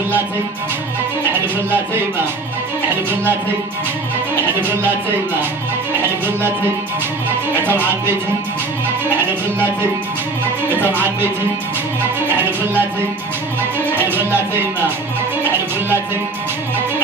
اللاتي احلف اللاتي ما احلف اللاتي احلف اللاتي ما احلف اللاتي عتب عن بيتي احلف اللاتي عتب عن بيتي احلف اللاتي احلف اللاتي ما احلف اللاتي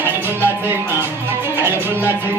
احلف اللاتي ما احلف اللاتي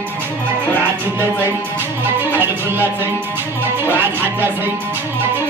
ورعت اللاتي احلف اللاتي ورعت حداثي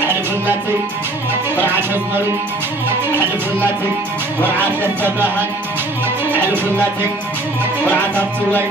احلف اللاتي ورعت أزمري احلف اللاتي ورعت التباهن احلف اللاتي ورعت أبطوي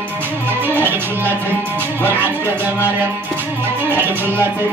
احلف اللاتي ورعت كذا مريم احلف اللاتي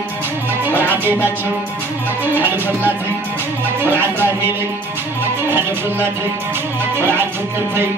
ورعت إيتاتشو احلف اللاتي ورعت راهيلي احلف اللاتي ورعت فكرتي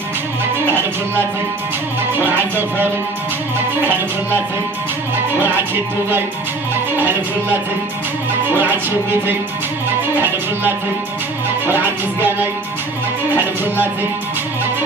احلف اللاتي ورعت زفري احلف اللاتي ورعت شتوي احلف اللاتي ورعت شبيتي احلف اللاتي ورعت مسقاني احلف اللاتي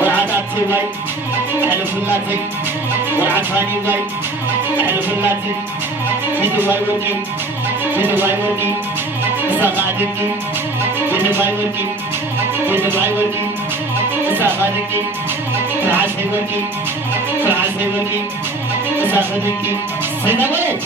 ورعت أبتوي احلف اللاتي ورعت فانيوي احلف اللاتي يدوي ورقي يدوي ورقي ساقادني يدوي ورقي يدوي ورقي ساقادني فرعسي ورقي فرعسي ورقي ساقادني سيدوي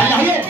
الله يا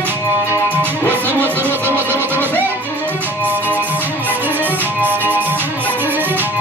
وصل وصل وصل وصل وصل وصل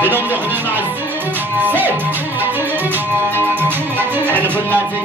بدون دخول مع سيف احلف اللاتي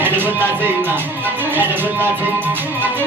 احلف اللاتي ما احلف اللاتي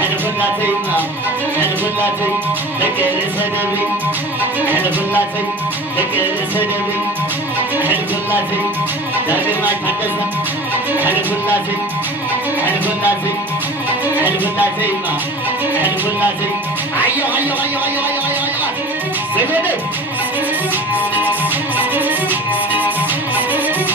احلف اللاتي ما احلف اللاتي ذكر سدبي احلف اللاتي ذكر سدبي احلف اللاتي داخل ما يتحدث احلف اللاتي احلف اللاتي احلف اللاتي ما احلف اللاتي ايوه ايوه ايوه ايوه ايوه ايوه سيدي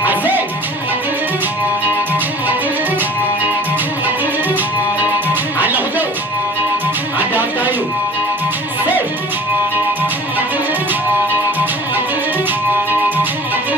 عزيز على هدوء عندها دايو سيف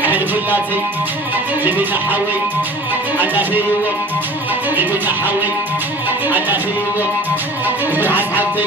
احلف اللاتي لبينا حوي على هيوم لبينا حوي على هيوم برعت عبدي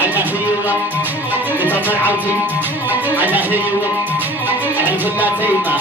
على هيوم بتمر عوتي على هيوم احلف اللاتي ما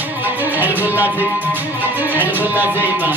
احلف اللاتي احلف اللاتي ما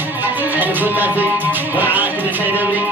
احلف اللاتي ورعات بسيدوري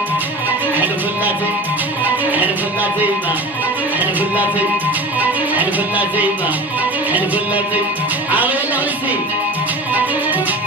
احلف اللاتي احلف اللاتي ما احلف اللاتي احلف اللاتي ما احلف اللاتي عامل الله ولسي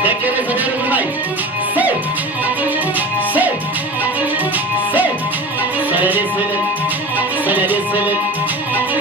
ذكر سيدوري بالماي سيف سيف سيف سلالي سلم سلالي سلم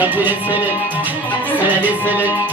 كبير السلم سلالي سلم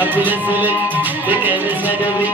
كبير السلم ذكر سيدوري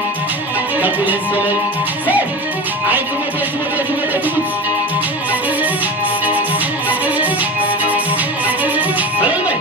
كبير السلم سيف عايزكم تموت سلامي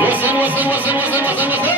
وصل وصل وصل وصل وصل وصل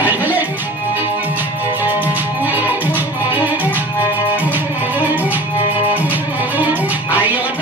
الفلك ايوه انت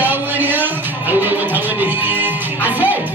أول تعودي عسل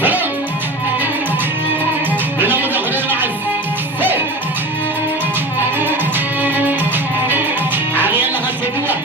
سلام بناخد أخذنا معز سير علينا خسدوه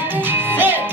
سير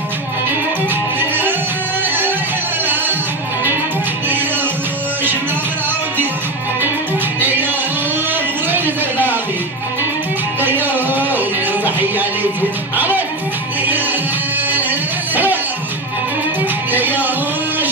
تحية ليك عمد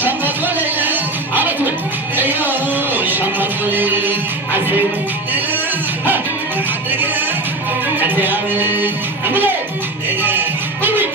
شمط وليلة عمد شمط وليلة عزيمة ها أنت يا عمد عمد قوي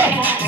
Hey!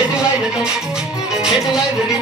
Get away, يتواي بري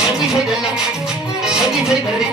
شمي في دلم شمي في بري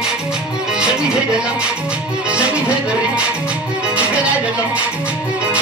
شمي في دلم شمي في بري كنا دلم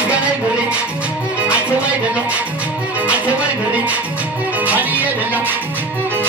كنا بري عتواي دلم عتواي بري هني دلم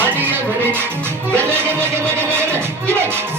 هني بري يلا يلا يلا يلا يلا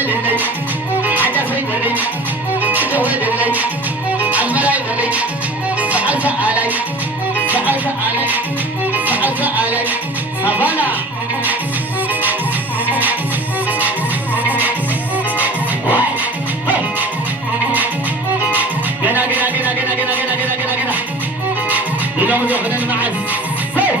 اليوم ياخذنا مع السيف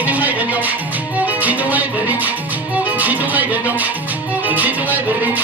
إنه ما يدلو إنه ما يبري إنه ما يدلو إنه ما يبري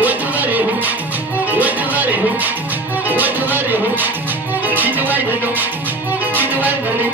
ودواره ودواره ودواره إنه ما يدلو إنه ما يبري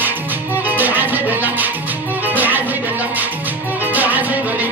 بالعزة دلو بالعزة دلو بالعزة يبري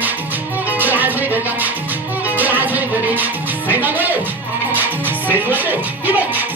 بالعزة دلو بالعزة يبري سيد الله سيد الله يبري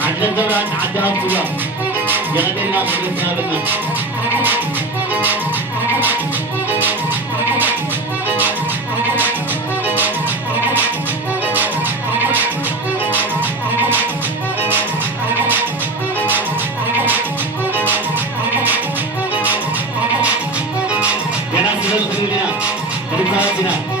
Gracias.